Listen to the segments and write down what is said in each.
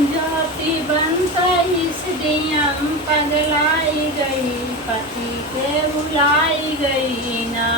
ज्योति बनतई स्त्रियम पगलाई गई, पति के बुलाई गई ना।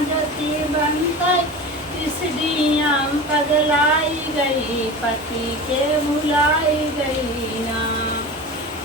ज्योति बनतई स्त्रियम पगलाई गई, पति के बुलाई गई ना।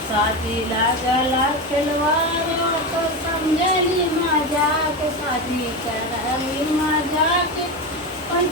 शादी लागला खिलवाड़ो तो समझली मजाक, शादी करली मजाक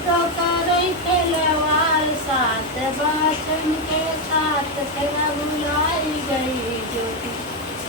तो करई खिलवाड़। साथ बचन के साथ तेरा बुलाई गई, ज्योति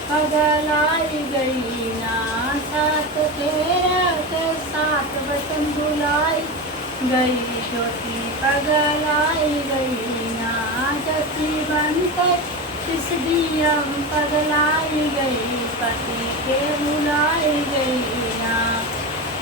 पगलाई गई ना। साथ तेरा के साथ बचन बुलाई गई, ज्योति पगलाई गई ना। ज्योति बनकर इस दियम पगलाई गई, पति के बुलाई गई ना।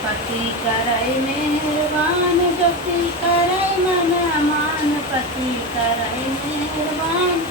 पति करई मेहरबान, ज्योति करई मन अमान, पति करई मेहरबान,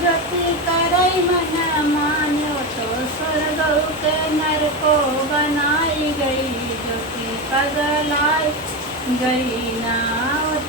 ज्योति करई मन अमान। तो स्वर्ग के नर को बनाई गई, ज्योति पगलाई गई ना।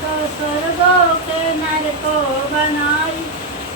तो स्वर्ग के नर को बनाई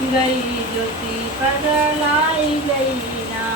गई, ज्योति पगलाई गई ना।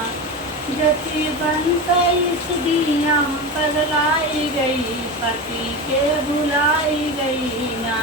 ज्योति बनतई स्त्रियम पगलाई गई, पति के बुलाई गई ना।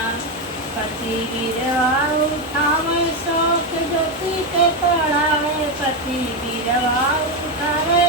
पति गिरवा उठावे शौक, ज्योति के पढ़ावे, पति गिरवा उठावे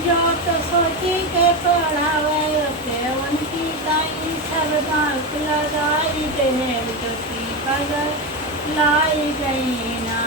जोत सोची के पढ़ावे। केवन की ताई सब दांत लगाई देह, ज्योति पगलाई गई ना।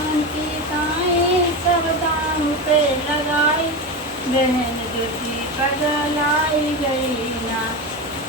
उनकी ताई सब दाम पे लगाई बहन, ज्योति पगलाई गई ना।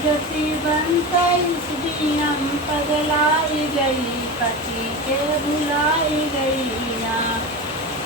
ज्योति बनतई स्त्रियम पगलाई गई, पति के बुलाई गई ना।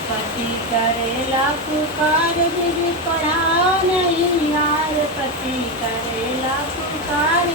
पति करेला पुकार, दीदी पढ़ाओ नहीं यार, पति करेला पुकार,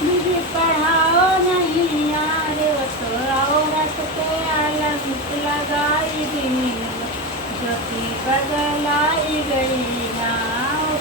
दीदी पढ़ाओ नहीं यार। तो औरत के अलग लगाई दिन, ज्योति पगलाई गई ना।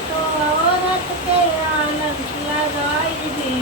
तो औरत के अलग लगाई दिन,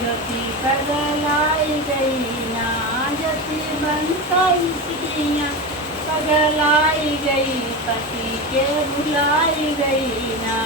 ज्योति पगलाई गई ना। ज्योति बनतई स्त्रियम पगलाई गई, पति के बुलाई गई ना।